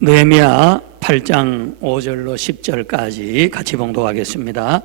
느헤미야 8장 5절로 10절까지 같이 봉독하겠습니다.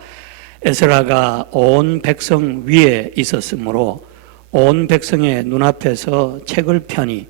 에스라가 온 백성 위에 있었으므로 온 백성의 눈앞에서 책을 펴니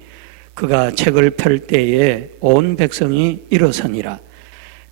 그가 책을 펼 때에 온 백성이 일어서니라.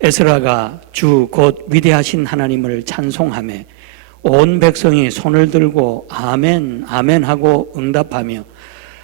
에스라가 주 곧 위대하신 하나님을 찬송하며 온 백성이 손을 들고 아멘 아멘 하고 응답하며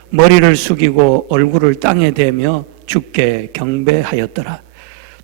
머리를 숙이고 얼굴을 땅에 대며 주께 경배하였더라.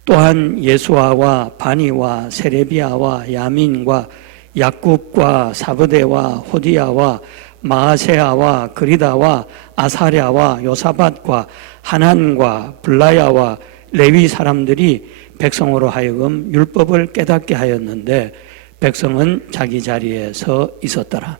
또한 예수아와 바니와 세레비아와 야민과 야굽과 사브데와 호디야와 마아세아와 그리다와 아사랴와 요사밧과 하난과 블라야와 레위 사람들이 백성으로 하여금 율법을 깨닫게 하였는데 백성은 자기 자리에 서 있었더라.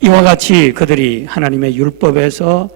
이와 같이 그들이 하나님의 율법에서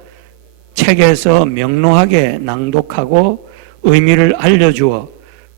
책에서 명료하게 낭독하고 의미를 알려주어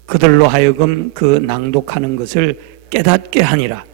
그들로 하여금 그 낭독하는 것을 깨닫게 하니라.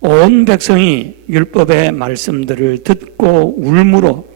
온 백성이 율법의 말씀들을 듣고 울므로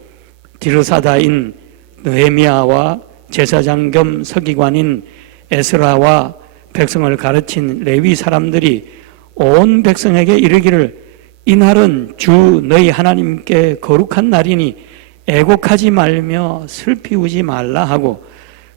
디르사다인 느헤미야와 제사장 겸 서기관인 에스라와 백성을 가르친 레위 사람들이 온 백성에게 이르기를 이날은 주 너희 하나님께 거룩한 날이니 애곡하지 말며 슬피 우지 말라 하고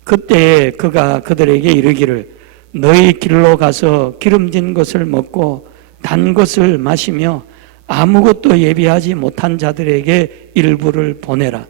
그때에 그가 그들에게 이르기를 너희 길로 가서 기름진 것을 먹고 단 것을 마시며 아무것도 예비하지 못한 자들에게 일부를 보내라.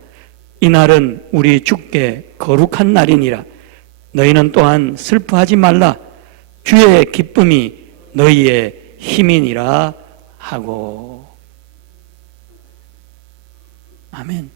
이날은 우리 주께 거룩한 날이니라. 너희는 또한 슬퍼하지 말라. 주의 기쁨이 너희의 힘이니라 하고. 아멘.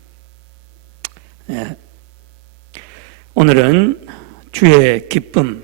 네. 오늘은 주의 기쁨,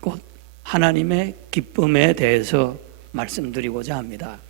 곧 하나님의 기쁨에 대해서 말씀드리고자 합니다.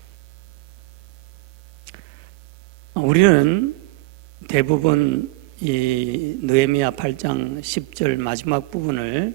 우리는 대부분 이 느헤미야 8장 10절 마지막 부분을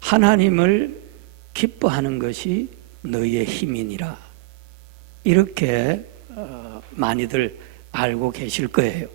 하나님을 기뻐하는 것이 너희의 힘이니라 이렇게 많이들 알고 계실 거예요.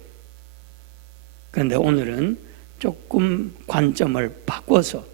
그런데 오늘은 조금 관점을 바꿔서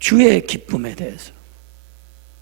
주의 기쁨에 대해서,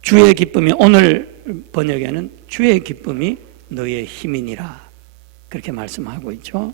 주의 기쁨이, 오늘 번역에는 주의 기쁨이 너의 힘이니라 그렇게 말씀하고 있죠.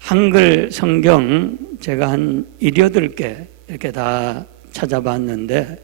한글 성경 제가 한 7-8개 이렇게 다 찾아봤는데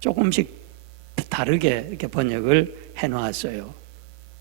조금씩 다르게 이렇게 번역을 해놓았어요.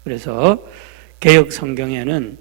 그래서 개역 성경에는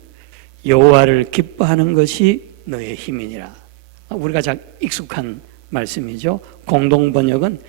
여호와를 기뻐하는 것이 너의 힘이니라. 우리가 잘 익숙한 말씀이죠. 공동 번역은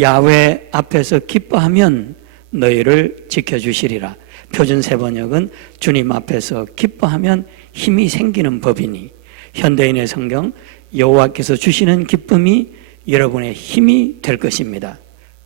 야훼 앞에서 기뻐하면 너희를 지켜주시리라. 표준 세 번역은 주님 앞에서 기뻐하면 힘이 생기는 법이니. 현대인의 성경 여호와께서 주시는 기쁨이 여러분의 힘이 될 것입니다.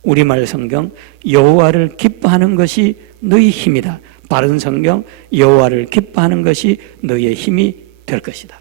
우리말 성경 여호와를 기뻐하는 것이 너희 힘이다. 바른 성경 여호와를 기뻐하는 것이 너희의 힘이 될 것이다.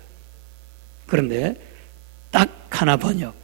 그런데 딱 하나 번역,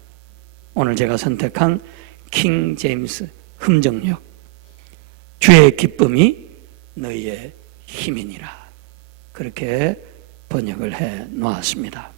오늘 제가 선택한 킹 제임스 흠정역, 주의 기쁨이 너희의 힘이니라 그렇게 번역을 해 놓았습니다.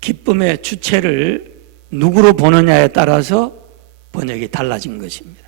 기쁨의 주체를 누구로 보느냐에 따라서 번역이 달라진 것입니다.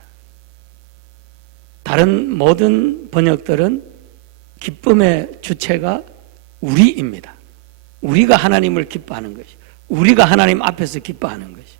다른 모든 번역들은 기쁨의 주체가 우리입니다. 우리가 하나님을 기뻐하는 것이, 우리가 하나님 앞에서 기뻐하는 것이.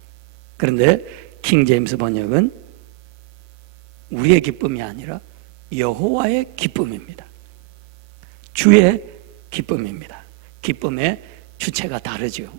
그런데 킹 제임스 번역은 우리의 기쁨이 아니라 여호와의 기쁨입니다. 주의 기쁨입니다. 기쁨의 주체가 다르죠.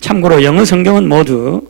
참고로 영어 성경은 모두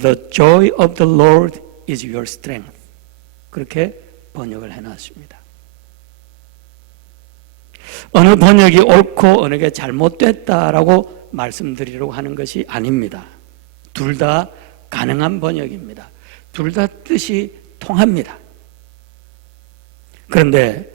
The joy of the Lord is your strength 그렇게 번역을 해놨습니다. 어느 번역이 옳고 어느 게 잘못됐다라고 말씀드리려고 하는 것이 아닙니다. 둘 다 가능한 번역입니다. 둘 다 뜻이 통합니다. 그런데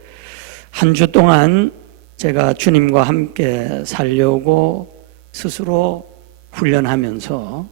한 주 동안 제가 주님과 함께 살려고 스스로 훈련하면서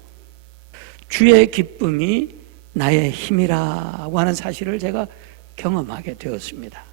주의 기쁨이 나의 힘이라고 하는 사실을 제가 경험하게 되었습니다.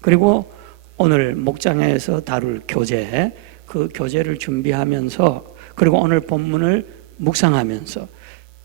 그리고 오늘 목장에서 다룰 교재, 그 교재를 준비하면서 그리고 오늘 본문을 묵상하면서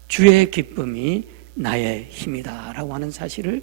주의 기쁨이 나의 힘이다라고 하는 사실을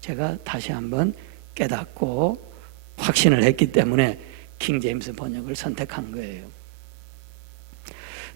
제가 다시 한번 깨닫고 확신을 했기 때문에 킹 제임스 번역을 선택한 거예요.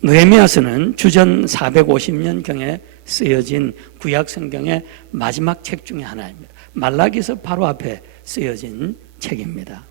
느헤미야서는 주전 450년경에 쓰여진 구약 성경의 마지막 책 중에 하나입니다. 말라기서 바로 앞에 쓰여진 책입니다.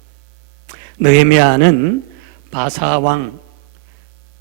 느헤미야는 바사왕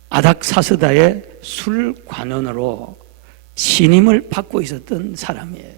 아닥사스다의 술관원으로 신임을 받고 있었던 사람이에요.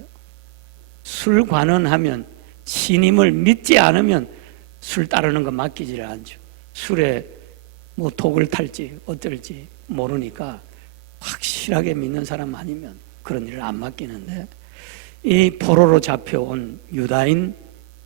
술관원하면 신임을 믿지 않으면 술 따르는 거 맡기지를 않죠. 술에 뭐 독을 탈지 어떨지 모르니까 확실하게 믿는 사람 아니면 그런 일을 안 맡기는데, 이 포로로 잡혀온 유다인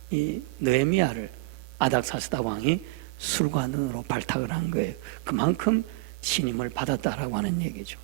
이 느헤미야를 아닥사스다 왕이 술관원으로 발탁을 한 거예요. 그만큼 신임을 받았다라고 하는 얘기죠.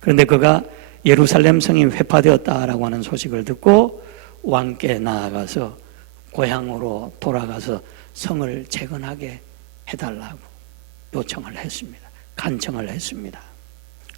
그런데 그가 예루살렘 성이 회파되었다라고 하는 소식을 듣고 왕께 나아가서 고향으로 돌아가서 성을 재건하게 해달라고 요청을 했습니다. 간청을 했습니다.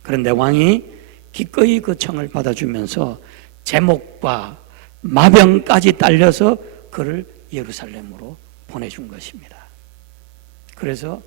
그런데 왕이 기꺼이 그 청을 받아주면서 제목과 마병까지 딸려서 그를 예루살렘으로 보내준 것입니다. 그래서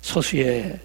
소수의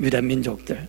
유다 민족들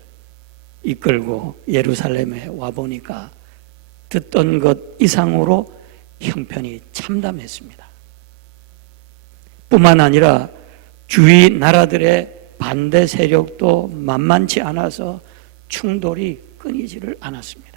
이끌고 예루살렘에 와보니까 듣던 것 이상으로 형편이 참담했습니다. 뿐만 아니라 주위 나라들의 반대 세력도 만만치 않아서 충돌이 끊이지를 않았습니다.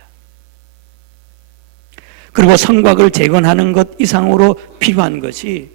그리고 성곽을 재건하는 것 이상으로 필요한 것이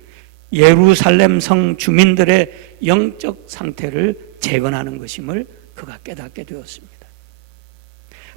예루살렘 성 주민들의 영적 상태를 재건하는 것임을 그가 깨닫게 되었습니다.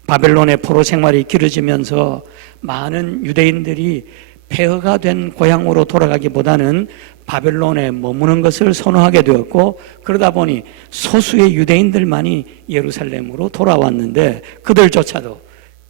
바벨론의 포로 생활이 길어지면서 많은 유대인들이 폐허가 된 고향으로 돌아가기보다는 바벨론에 머무는 것을 선호하게 되었고, 그러다 보니 소수의 유대인들만이 예루살렘으로 돌아왔는데 그들조차도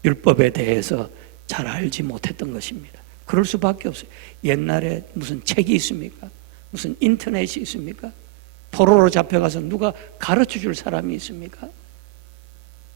율법에 대해서 잘 알지 못했던 것입니다. 그럴 수밖에 없어요. 옛날에 무슨 책이 있습니까? 무슨 인터넷이 있습니까? 포로로 잡혀가서 누가 가르쳐 줄 사람이 있습니까?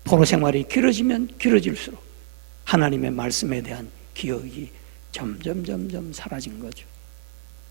포로 생활이 길어지면 길어질수록 하나님의 말씀에 대한 기억이 점점 사라진 거죠.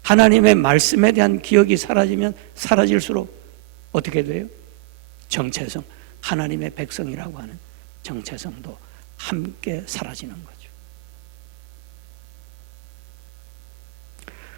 하나님의 말씀에 대한 기억이 사라지면 사라질수록 어떻게 돼요? 정체성, 하나님의 백성이라고 하는 정체성도 함께 사라지는 거죠.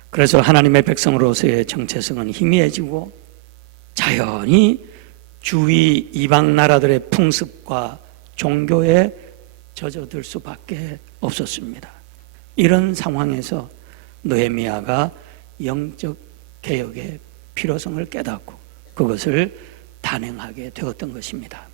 그래서 하나님의 백성으로서의 정체성은 희미해지고 자연히 주위 이방 나라들의 풍습과 종교에 젖어들 수밖에 없었습니다. 이런 상황에서 느헤미야가 영적 개혁의 필요성을 깨닫고 그것을 단행하게 되었던 것입니다.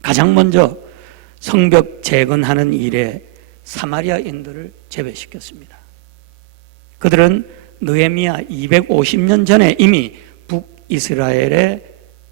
가장 먼저 성벽 재건하는 일에 사마리아인들을 제외시켰습니다. 그들은 느헤미야 250년 전에 이미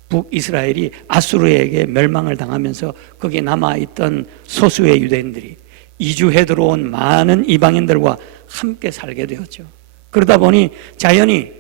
북이스라엘이 아수르에게 멸망을 당하면서 거기에 남아있던 소수의 유대인들이 이주해 들어온 많은 이방인들과 함께 살게 되었죠. 그러다 보니 자연히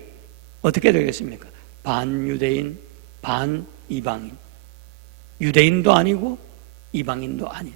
어떻게 되겠습니까? 반유대인, 반이방인, 유대인도 아니고 이방인도 아닌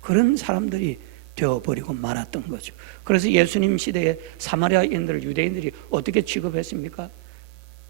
그런 사람들이 되어버리고 말았던 거죠. 그래서 예수님 시대에 사마리아인들, 유대인들이 어떻게 취급했습니까?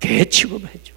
개 취급했죠.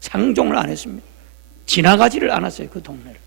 상종을 안 했습니다. 지나가지를 않았어요, 그 동네를.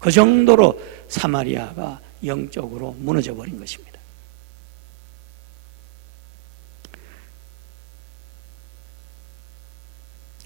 그 정도로 사마리아가 영적으로 무너져 버린 것입니다.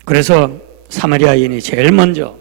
그래서 사마리아인이 제일 먼저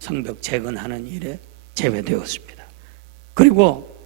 성벽 재건하는 일에 제외되었습니다. 그리고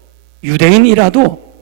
유대인이라도,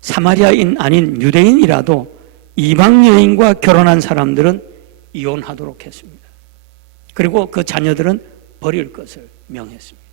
사마리아인 아닌 유대인이라도 이방 여인과 결혼한 사람들은 이혼하도록 했습니다. 그리고 그 자녀들은 버릴 것을 명했습니다.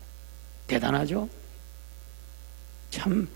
대단하죠? 참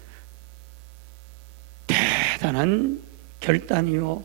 대단한 결단이요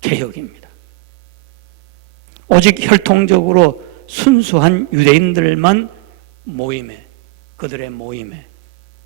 개혁입니다. 오직 혈통적으로 순수한 유대인들만 모임에, 그들의 모임에,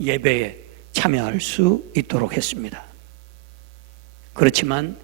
예배에 참여할 수 있도록 했습니다. 그렇지만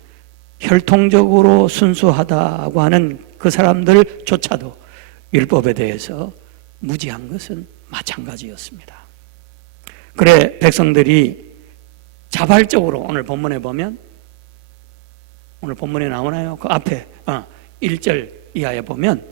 혈통적으로 순수하다고 하는 그 사람들조차도 율법에 대해서 무지한 것은 마찬가지였습니다. 그래 백성들이 자발적으로 오늘 본문에 보면, 오늘 본문에 나오나요? 그 앞에 1절 이하에 보면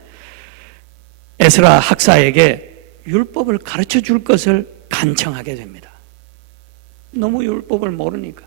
에스라 학사에게 율법을 가르쳐 줄 것을 간청하게 됩니다. 너무 율법을 모르니까,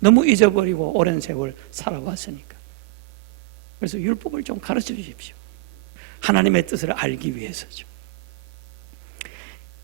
너무 잊어버리고 오랜 세월 살아왔으니까. 그래서 율법을 좀 가르쳐 주십시오. 하나님의 뜻을 알기 위해서죠.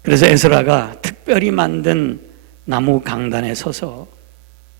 그래서 에스라가 특별히 만든 나무 강단에 서서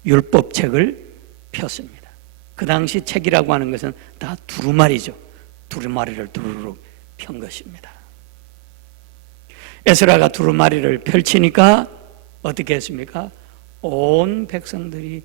율법책을 폈습니다. 그 당시 책이라고 하는 것은 다 두루마리죠. 두루마리를 두루룩 편 것입니다. 에스라가 두루마리를 펼치니까 어떻게 했습니까? 온 백성들이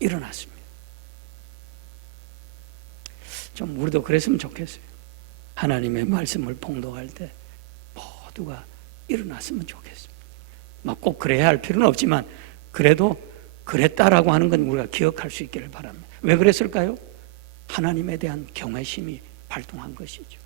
일어났습니다. 좀 우리도 그랬으면 좋겠어요. 하나님의 말씀을 봉독할 때 모두가 일어났으면 좋겠습니다. 막 꼭 그래야 할 필요는 없지만 그래도 그랬다라고 하는 건 우리가 기억할 수 있기를 바랍니다. 왜 그랬을까요? 하나님에 대한 경외심이 발동한 것이죠.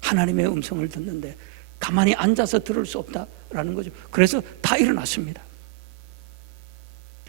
하나님의 음성을 듣는데 가만히 앉아서 들을 수 없다라는 거죠. 그래서 다 일어났습니다.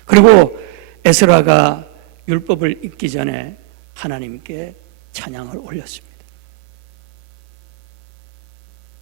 그리고 에스라가 율법을 읽기 전에 하나님께 찬양을 올렸습니다.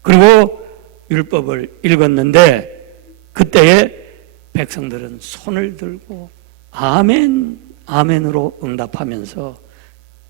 그리고 율법을 읽었는데 그때에 백성들은 손을 들고 아멘, 아멘으로 응답하면서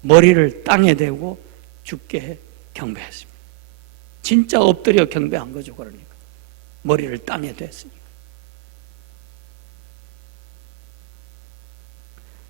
머리를 땅에 대고 주께 경배했습니다. 진짜 엎드려 경배한 거죠. 그러니까 머리를 땅에 댔으니까.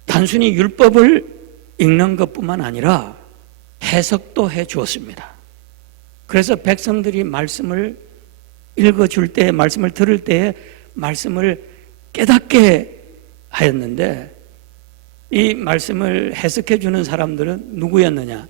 단순히 율법을 읽는 것뿐만 아니라 해석도 해 주었습니다. 그래서 백성들이 말씀을 읽어줄 때, 말씀을 들을 때 말씀을 깨닫게 하였는데, 이 말씀을 해석해 주는 사람들은 누구였느냐?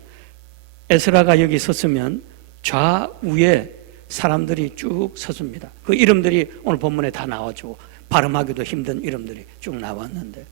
에스라가 여기 섰으면 좌우에 사람들이 쭉 섰습니다. 그 이름들이 오늘 본문에 다 나왔죠. 발음하기도 힘든 이름들이 쭉 나왔는데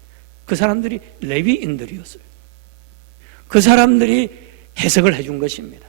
그 사람들이 레위인들이었어요. 그 사람들이 해석을 해준 것입니다.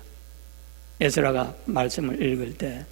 에스라가 말씀을 읽을 때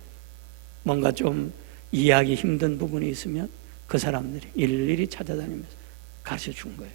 뭔가 좀 이해하기 힘든 부분이 있으면 그 사람들이 일일이 찾아다니면서 가르쳐 준 거예요.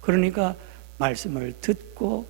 그러니까 말씀을 듣고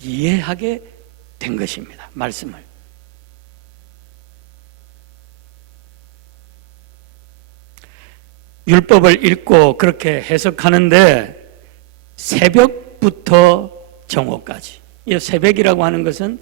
이해하게 된 것입니다. 말씀을. 율법을 읽고 그렇게 해석하는데 새벽부터 정오까지, 이 새벽이라고 하는 것은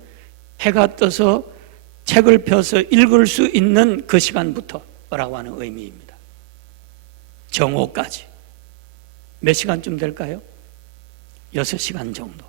해가 떠서 책을 펴서 읽을 수 있는 그 시간부터라고 하는 의미입니다. 정오까지 몇 시간쯤 될까요? 6시간 정도.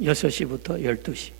6시부터 12시.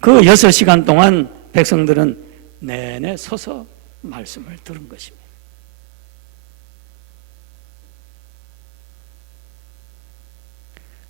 그 6시간 동안 백성들은 내내 서서 말씀을 들은 것입니다.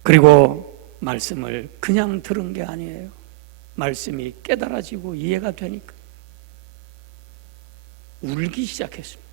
그리고 말씀을 그냥 들은 게 아니에요. 말씀이 깨달아지고 이해가 되니까 울기 시작했습니다.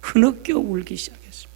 흐느껴 울기 시작했습니다.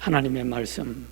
하나님의 말씀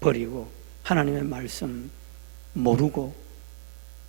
버리고 하나님의 말씀 모르고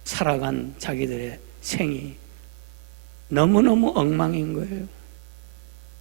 살아간 자기들의 생이 너무너무 엉망인 거예요.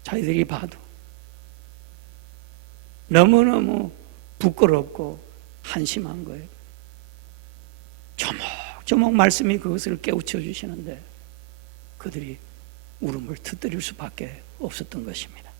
자기들이 봐도 너무너무 부끄럽고 한심한 거예요. 조목조목 말씀이 그것을 깨우쳐 주시는데 그들이 울음을 터뜨릴 수밖에 없었던 것입니다.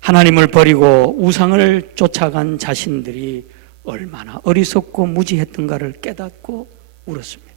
하나님을 버리고 우상을 쫓아간 자신들이 얼마나 어리석고 무지했던가를 깨닫고 울었습니다.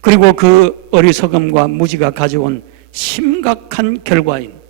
그리고 그 어리석음과 무지가 가져온 심각한 결과인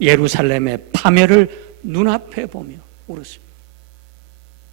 예루살렘의 파멸을 눈앞에 보며 울었습니다.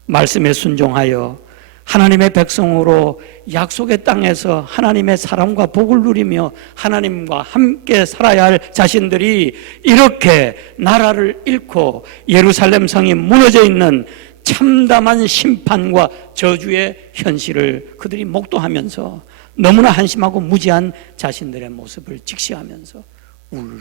말씀에 순종하여 하나님의 백성으로 약속의 땅에서 하나님의 사랑과 복을 누리며 하나님과 함께 살아야 할 자신들이 이렇게 나라를 잃고 예루살렘 성이 무너져 있는 참담한 심판과 저주의 현실을 그들이 목도하면서 너무나 한심하고 무지한 자신들의 모습을 직시하면서 울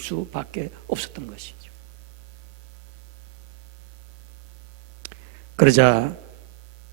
수밖에 없었던 것이죠. 그러자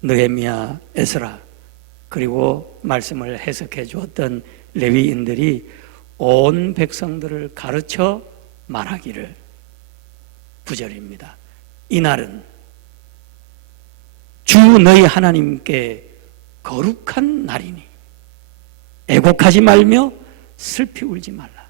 느헤미야, 에스라 그리고 말씀을 해석해 주었던 레위인들이 온 백성들을 가르쳐 말하기를, 9절입니다. 이날은 주 너희 하나님께 거룩한 날이니 애곡하지 말며 슬피 울지 말라.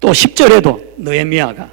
또 10절에도 느헤미야가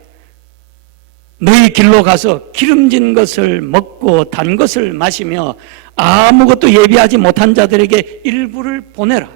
너희 길로 가서 기름진 것을 먹고 단 것을 마시며 아무것도 예비하지 못한 자들에게 일부를 보내라.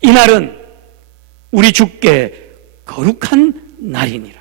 이날은 우리 주께 거룩한 날이니라.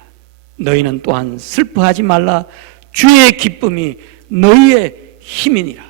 너희는 또한 슬퍼하지 말라. 주의 기쁨이 너희의 힘이니라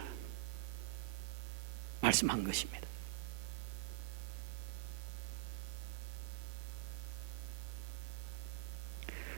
말씀한 것입니다.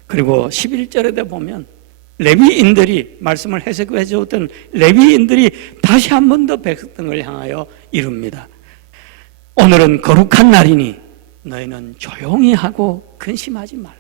그리고 11절에 보면 레위인들이, 말씀을 해석해 주었던 레위인들이 다시 한 번 더 백성을 향하여 이룹니다. 오늘은 거룩한 날이니 너희는 조용히 하고 근심하지 말라.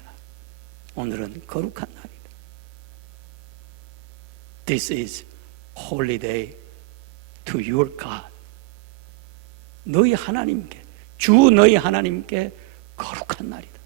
오늘은 거룩한 날이다. This is holy day to your God. 너희 하나님께, 주 너희 하나님께 거룩한 날이다.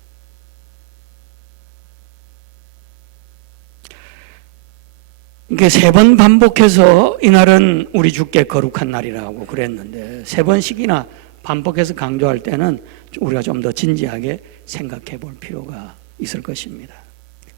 이게 3번 반복해서 이날은 우리 주께 거룩한 날이라고 그랬는데 3번씩이나 반복해서 강조할 때는 우리가 좀 더 진지하게 생각해 볼 필요가 있을 것입니다.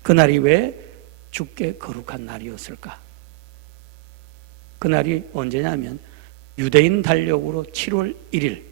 그날이 왜 주께 거룩한 날이었을까? 그날이 언제냐면 유대인 달력으로 7월 1일,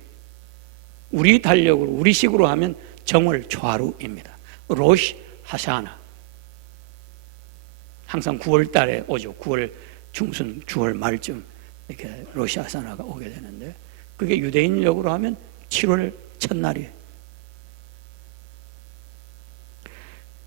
우리 달력으로, 우리식으로 하면 정월 초하루입니다. 로시 하샤나. 항상 9월 달에 오죠. 9월 중순, 9월 말쯤 이렇게 로시 하샤나가 오게 되는데 그게 유대인력으로 하면 7월 첫날이에요.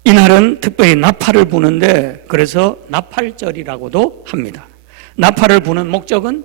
이날은 특별히 나팔을 부는데 그래서 나팔절이라고도 합니다. 나팔을 부는 목적은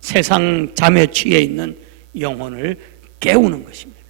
세상 잠에 취해 있는 영혼을 깨우는 것입니다.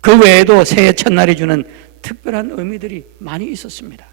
그 외에도 새해 첫날이 주는 특별한 의미들이 많이 있었습니다.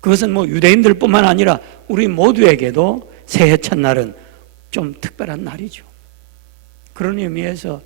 그것은 뭐 유대인들뿐만 아니라 우리 모두에게도 새해 첫날은 좀 특별한 날이죠. 그런 의미에서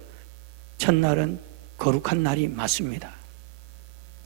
첫날은 거룩한 날이 맞습니다.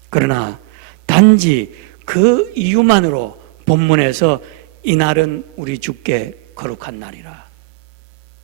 그러나 단지 그 이유만으로 본문에서 이날은 우리 주께 거룩한 날이라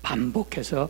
반복해서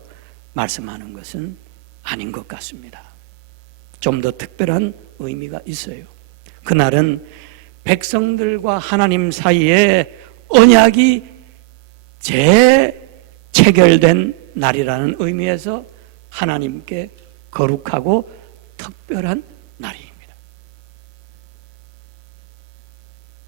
말씀하는 것은 아닌 것 같습니다. 좀 더 특별한 의미가 있어요. 그날은 백성들과 하나님 사이에 언약이 재체결된 날이라는 의미에서 하나님께 거룩하고 특별한 날입니다.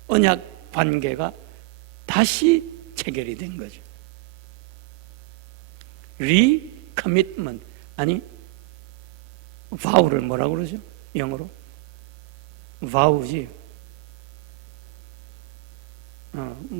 언약 관계가 다시 체결이 된 거죠. recommitment, 아니 vow를 뭐라고 그러죠? 영어로 vow지.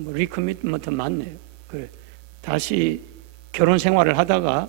recommitment 맞네요. 그래. 다시 결혼 생활을 하다가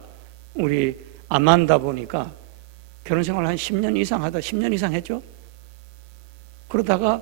우리 아만다 보니까 결혼 생활을 한 10년 이상 하다 10년 이상 했죠. 그러다가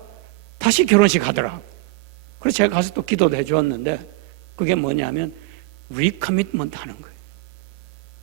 다시 결혼식 하더라. 그래서 제가 가서 또 기도도 해주었는데 그게 뭐냐면 recommitment 하는 거예요.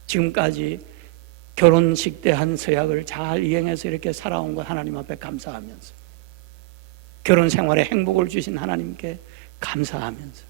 지금까지 결혼식 때 한 서약을 잘 이행해서 이렇게 살아온 것 하나님 앞에 감사하면서 결혼 생활에 행복을 주신 하나님께 감사하면서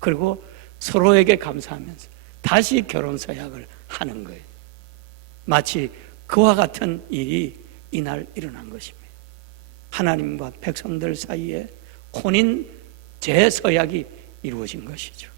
그리고 서로에게 감사하면서 다시 결혼 서약을 하는 거예요. 마치 그와 같은 일이 이날 일어난 것입니다. 하나님과 백성들 사이에 혼인 재서약이 이루어진 것이죠.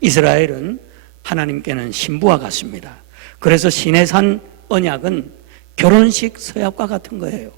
이스라엘은 하나님께는 신부와 같습니다. 그래서 시내산 언약은 결혼식 서약과 같은 거예요.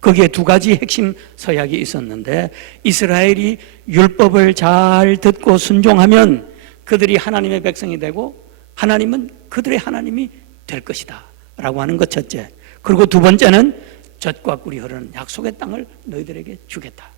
거기에 두 가지 핵심 서약이 있었는데, 이스라엘이 율법을 잘 듣고 순종하면 그들이 하나님의 백성이 되고 하나님은 그들의 하나님이 될 것이다 라고 하는 것 첫째. 그리고 두 번째는 젖과 꿀이 흐르는 약속의 땅을 너희들에게 주겠다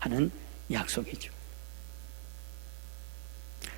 하는 약속이죠.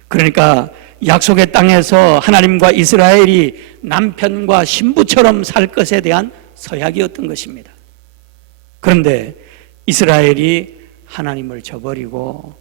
그러니까 약속의 땅에서 하나님과 이스라엘이 남편과 신부처럼 살 것에 대한 서약이었던 것입니다. 그런데 이스라엘이 하나님을 저버리고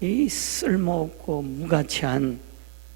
이 쓸모없고 무가치한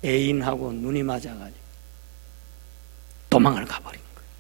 애인하고 눈이 맞아가지고 도망을 가버린 거예요.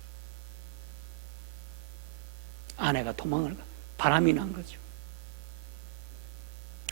아내가 도망을 바람이 난 거죠.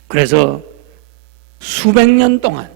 그래서 수백 년 동안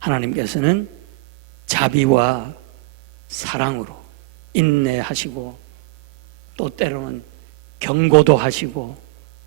하나님께서는 자비와 사랑으로 인내하시고, 또 때로는 경고도 하시고,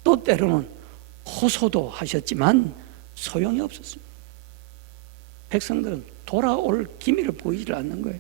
또 때로는 호소도 하셨지만 소용이 없었습니다. 백성들은 돌아올 기미를 보이질 않는 거예요.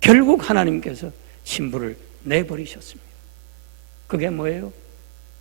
결국 하나님께서 신부를 내버리셨습니다. 그게 뭐예요?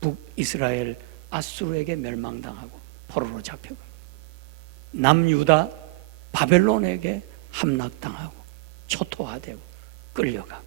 북이스라엘 아수르에게 멸망당하고 포로로 잡혀가고, 남유다 바벨론에게 함락당하고 초토화되고 끌려가고,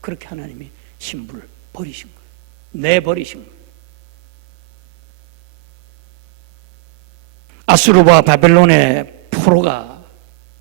그렇게 하나님이 신부를 버리신 거예요. 내버리신 거예요. 아수르와 바벨론의 포로가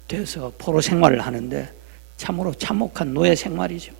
돼서 포로 생활을 하는데 참으로 참혹한 노예 생활이죠.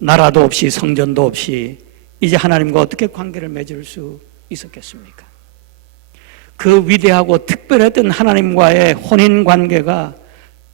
나라도 없이 성전도 없이 이제 하나님과 어떻게 관계를 맺을 수 있었겠습니까? 그 위대하고 특별했던 하나님과의 혼인 관계가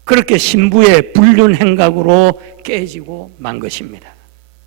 그렇게 신부의 불륜 행각으로 깨지고 만 것입니다.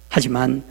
하지만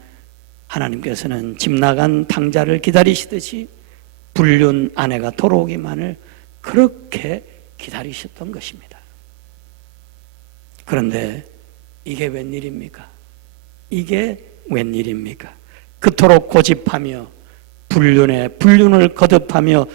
하나님께서는 집 나간 탕자를 기다리시듯이 불륜 아내가 돌아오기만을 그렇게 기다리셨던 것입니다. 그런데 이게 웬일입니까? 이게 웬일입니까? 그토록 고집하며 불륜에 불륜을 거듭하며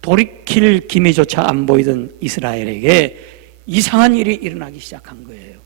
돌이킬 기미조차 안 보이던 이스라엘에게 이상한 일이 일어나기 시작한 거예요.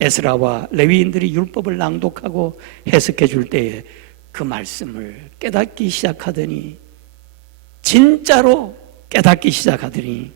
에스라와 레위인들이 율법을 낭독하고 해석해 줄 때에 그 말씀을 깨닫기 시작하더니, 진짜로 깨닫기 시작하더니,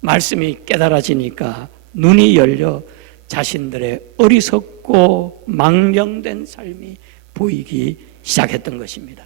말씀이 깨달아지니까 눈이 열려 자신들의 어리석고 망령된 삶이 보이기 시작했던 것입니다.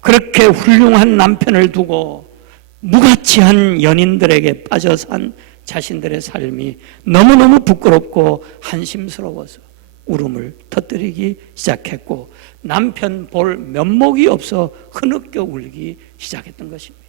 그렇게 훌륭한 남편을 두고 무가치한 연인들에게 빠져 산 자신들의 삶이 너무너무 부끄럽고 한심스러워서 울음을 터뜨리기 시작했고, 남편 볼 면목이 없어 흐느껴 울기 시작했던 것입니다.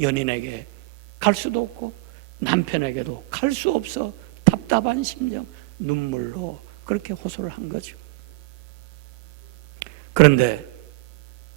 연인에게 갈 수도 없고 남편에게도 갈 수 없어 답답한 심정, 눈물로 그렇게 호소를 한 거죠. 그런데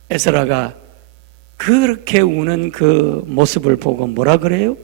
에스라가 그렇게 우는 그 모습을 보고 뭐라 그래요?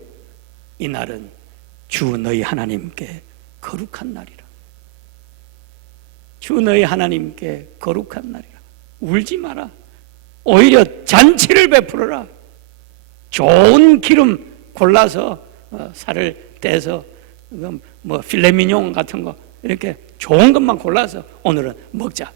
이날은 주 너희 하나님께 거룩한 날이라. 주 너희 하나님께 거룩한 날이라. 울지 마라. 오히려 잔치를 베풀어라. 좋은 기름 골라서 살을 떼서 뭐 필레미뇽 같은 거 이렇게 좋은 것만 골라서 오늘은 먹자.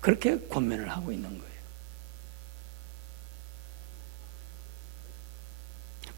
그렇게 권면을 하고 있는 거예요.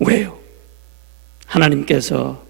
왜요? 하나님께서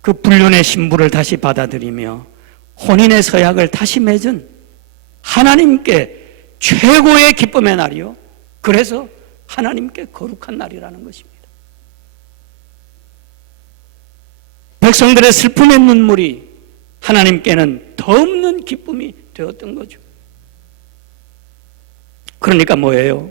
그 불륜의 신부를 다시 받아들이며 혼인의 서약을 다시 맺은 하나님께 최고의 기쁨의 날이요, 그래서 하나님께 거룩한 날이라는 것입니다. 백성들의 슬픔의 눈물이 하나님께는 더 없는 기쁨이 되었던 거죠. 그러니까 뭐예요?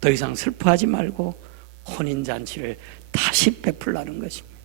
더 이상 슬퍼하지 말고 혼인잔치를 다시 베풀라는 것입니다.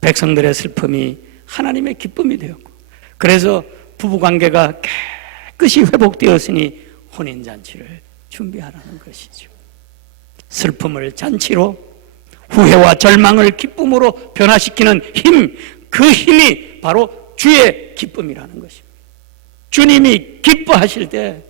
백성들의 슬픔이 하나님의 기쁨이 되었고, 그래서 부부관계가 깨끗이 회복되었으니 혼인잔치를 준비하라는 것이죠. 슬픔을 잔치로, 후회와 절망을 기쁨으로 변화시키는 힘, 그 힘이 바로 주의 기쁨이라는 것입니다. 주님이 기뻐하실 때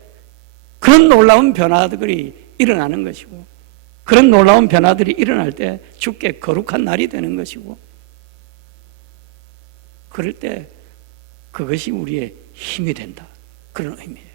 그런 놀라운 변화들이 일어나는 것이고, 그런 놀라운 변화들이 일어날 때 주께 거룩한 날이 되는 것이고, 그럴 때 그것이 우리의 힘이 된다. 그런 의미예요.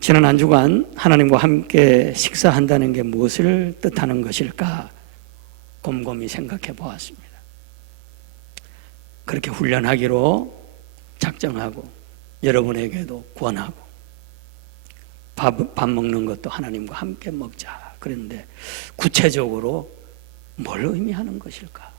지난 한 주간 하나님과 함께 식사한다는 게 무엇을 뜻하는 것일까 곰곰이 생각해 보았습니다. 그렇게 훈련하기로 작정하고 여러분에게도 권하고 밥 먹는 것도 하나님과 함께 먹자. 그런데 구체적으로 뭘 의미하는 것일까?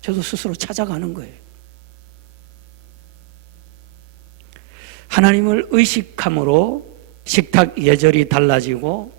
저도 스스로 찾아가는 거예요. 하나님을 의식함으로 식탁 예절이 달라지고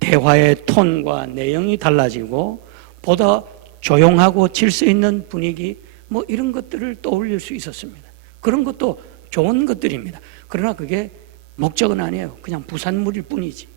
대화의 톤과 내용이 달라지고 보다 조용하고 질서 있는 분위기 뭐 이런 것들을 떠올릴 수 있었습니다. 그런 것도 좋은 것들입니다. 그러나 그게 목적은 아니에요. 그냥 부산물일 뿐이지.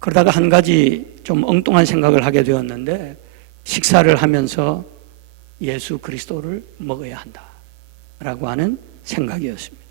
그러다가 한 가지 좀 엉뚱한 생각을 하게 되었는데 식사를 하면서 예수 그리스도를 먹어야 한다라고 하는 생각이었습니다.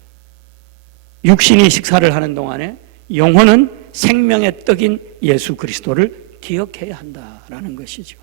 육신이 식사를 하는 동안에 영혼은 생명의 떡인 예수 그리스도를 기억해야 한다라는 것이죠.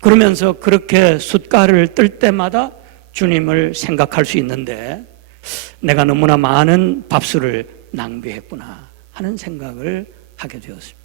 그러면서 그렇게 숟가락을 뜰 때마다 주님을 생각할 수 있는데 내가 너무나 많은 밥술을 낭비했구나 하는 생각을 하게 되었습니다.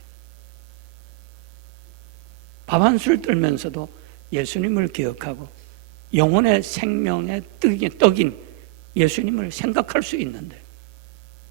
밥 한 술 떨면서도 예수님을 기억하고 영혼의 생명의 떡인 예수님을 생각할 수 있는데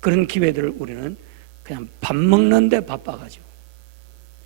그런 기회들을 우리는 그냥 밥 먹는데 바빠가지고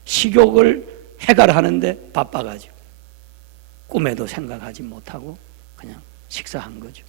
식욕을 해결하는데 바빠가지고 꿈에도 생각하지 못하고 그냥 식사한 거죠.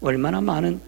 얼마나 많은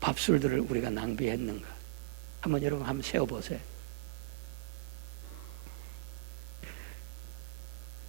밥술들을 우리가 낭비했는가 한번 여러분 한번 세어보세요.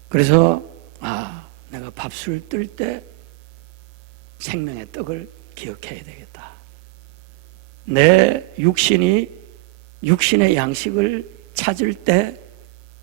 그래서 내가 밥술 뜰 때 생명의 떡을 기억해야 되겠다. 내 육신의 양식을 찾을 때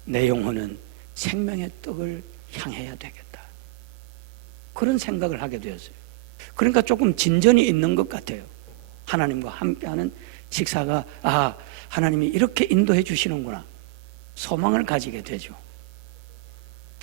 내 영혼은 생명의 떡을 향해야 되겠다. 그런 생각을 하게 되었어요. 그러니까 조금 진전이 있는 것 같아요. 하나님과 함께하는 식사가 하나님이 이렇게 인도해 주시는구나. 소망을 가지게 되죠.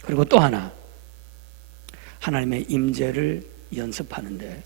그리고 또 하나 하나님의 임재를 연습하는데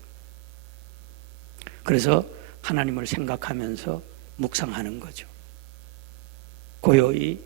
그래서 하나님을 생각하면서 묵상하는 거죠. 고요히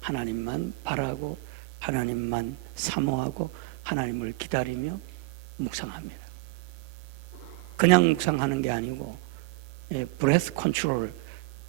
하나님만 바라고 하나님만 사모하고 하나님을 기다리며 묵상합니다. 그냥 묵상하는 게 아니고 브레스 컨트롤,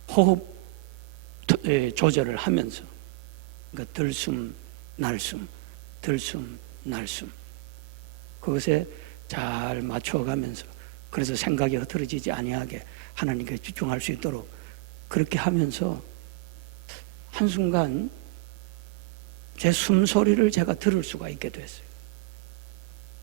호흡 조절을 하면서 그러니까 들숨, 날숨, 들숨, 날숨 그것에 잘 맞춰가면서 그래서 생각이 흐트러지지 아니하게 하나님께 집중할 수 있도록 그렇게 하면서 한순간 제 숨소리를 제가 들을 수가 있게 됐어요.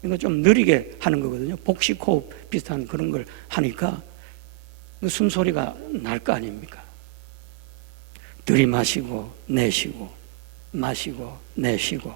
이거 좀 느리게 하는 거거든요. 복식호흡 비슷한 그런 걸 하니까 숨소리가 날 거 아닙니까? 들이마시고 내쉬고 마시고 내쉬고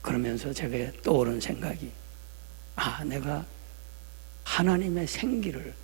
그러면서 제게 떠오른 생각이 내가 하나님의 생기를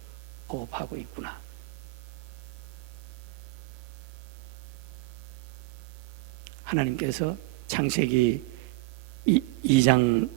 호흡하고 있구나. 하나님께서 창세기 2장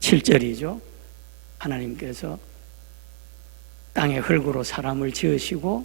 7절이죠. 하나님께서 땅의 흙으로 사람을 지으시고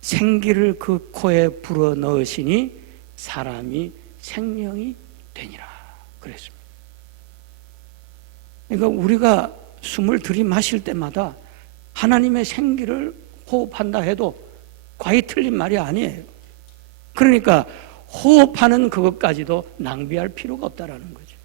생기를 그 코에 불어 넣으시니 사람이 생명이 되니라 그랬습니다. 그러니까 우리가 숨을 들이마실 때마다 하나님의 생기를 호흡한다 해도 과히 틀린 말이 아니에요. 그러니까 호흡하는 그것까지도 낭비할 필요가 없다라는 거죠.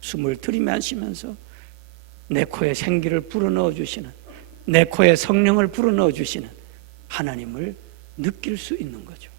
숨을 들이마시면서 내 코에 생기를 불어넣어 주시는 내 코에 성령을 불어넣어 주시는 하나님을 느낄 수 있는 거죠.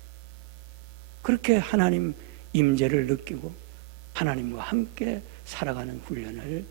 그렇게 하나님 임재를 느끼고 하나님과 함께 살아가는 훈련을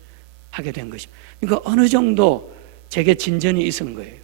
하게 된 것입니다. 그러니까 어느 정도 제게 진전이 있은 거예요.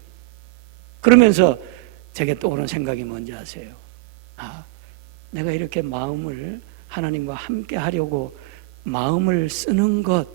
그러면서 제게 떠오른 생각이 뭔지 아세요? 내가 이렇게 마음을 하나님과 함께 하려고 마음을 쓰는 것,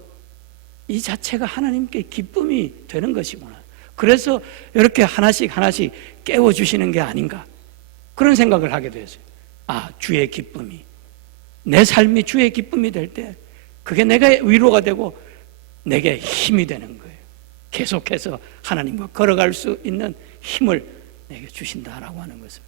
이 자체가 하나님께 기쁨이 되는 것이구나. 그래서 이렇게 하나씩 깨워주시는 게 아닌가. 그런 생각을 하게 됐어요. 주의 기쁨이, 내 삶이 주의 기쁨이 될 때 그게 내가 위로가 되고 내게 힘이 되는 거예요. 계속해서 하나님과 걸어갈 수 있는 힘을 내게 주신다라고 하는 것을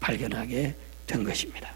발견하게 된 것입니다.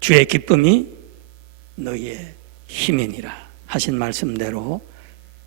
주의 기쁨이 너희의 힘이니라 하신 말씀대로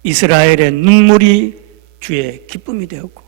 이스라엘의 눈물이 주의 기쁨이 되었고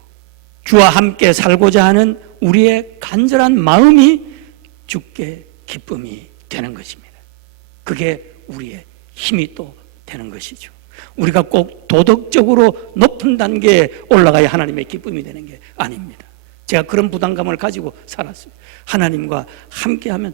주와 함께 살고자 하는 우리의 간절한 마음이 주께 기쁨이 되는 것입니다. 그게 우리의 힘이 또 되는 것이죠. 우리가 꼭 도덕적으로 높은 단계에 올라가야 하나님의 기쁨이 되는 게 아닙니다. 제가 그런 부담감을 가지고 살았어요. 하나님과 함께하면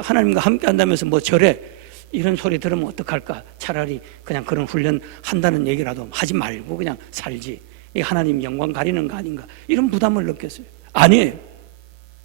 하나님과 함께한다면서 절에 이런 소리 들으면 어떡할까? 차라리 그냥 그런 훈련 한다는 얘기라도 하지 말고 그냥 살지. 이 하나님 영광 가리는 거 아닌가? 이런 부담을 느꼈어요. 아니에요.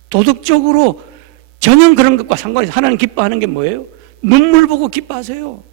도덕적으로 전혀 그런 것과 상관없이 하나님 기뻐하는 게 뭐예요? 눈물 보고 기뻐하세요.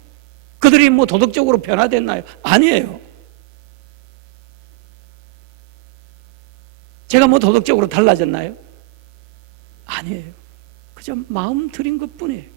그들이 도덕적으로 변화됐나요? 아니에요. 제가 도덕적으로 달라졌나요? 아니에요. 그저 마음 들인 것뿐이에요.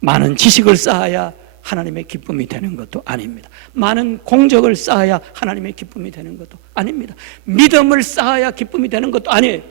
많은 지식을 쌓아야 하나님의 기쁨이 되는 것도 아닙니다. 많은 공적을 쌓아야 하나님의 기쁨이 되는 것도 아닙니다. 믿음을 쌓아야 기쁨이 되는 것도 아니에요.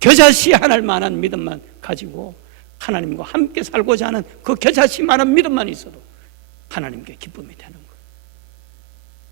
겨자씨하늘 만한 믿음만 가지고 하나님과 함께 살고자 하는 그 겨자씨만한 믿음만 있어도 하나님께 기쁨이 되는 거예요.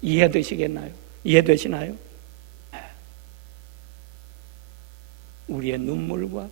이해되시겠나요? 이해되시나요? 우리의 눈물과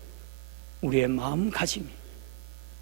우리의 마음가짐이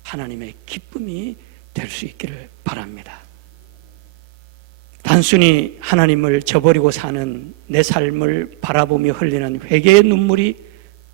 하나님의 기쁨이 될 수 있기를 바랍니다. 단순히 하나님을 저버리고 사는 내 삶을 바라보며 흘리는 회개의 눈물이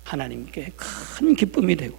하나님께 큰 기쁨이 되고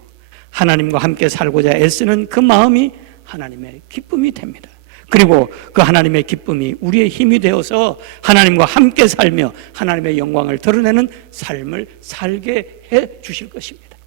하나님과 함께 살고자 애쓰는 그 마음이 하나님의 기쁨이 됩니다. 그리고 그 하나님의 기쁨이 우리의 힘이 되어서 하나님과 함께 살며 하나님의 영광을 드러내는 삶을 살게 해 주실 것입니다.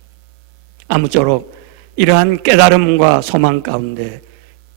아무쪼록 이러한 깨달음과 소망 가운데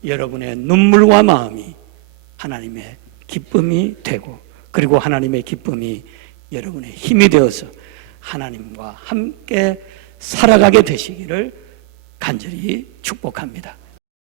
여러분의 눈물과 마음이 하나님의 기쁨이 되고 그리고 하나님의 기쁨이 여러분의 힘이 되어서 하나님과 함께 살아가게 되시기를 간절히 축복합니다.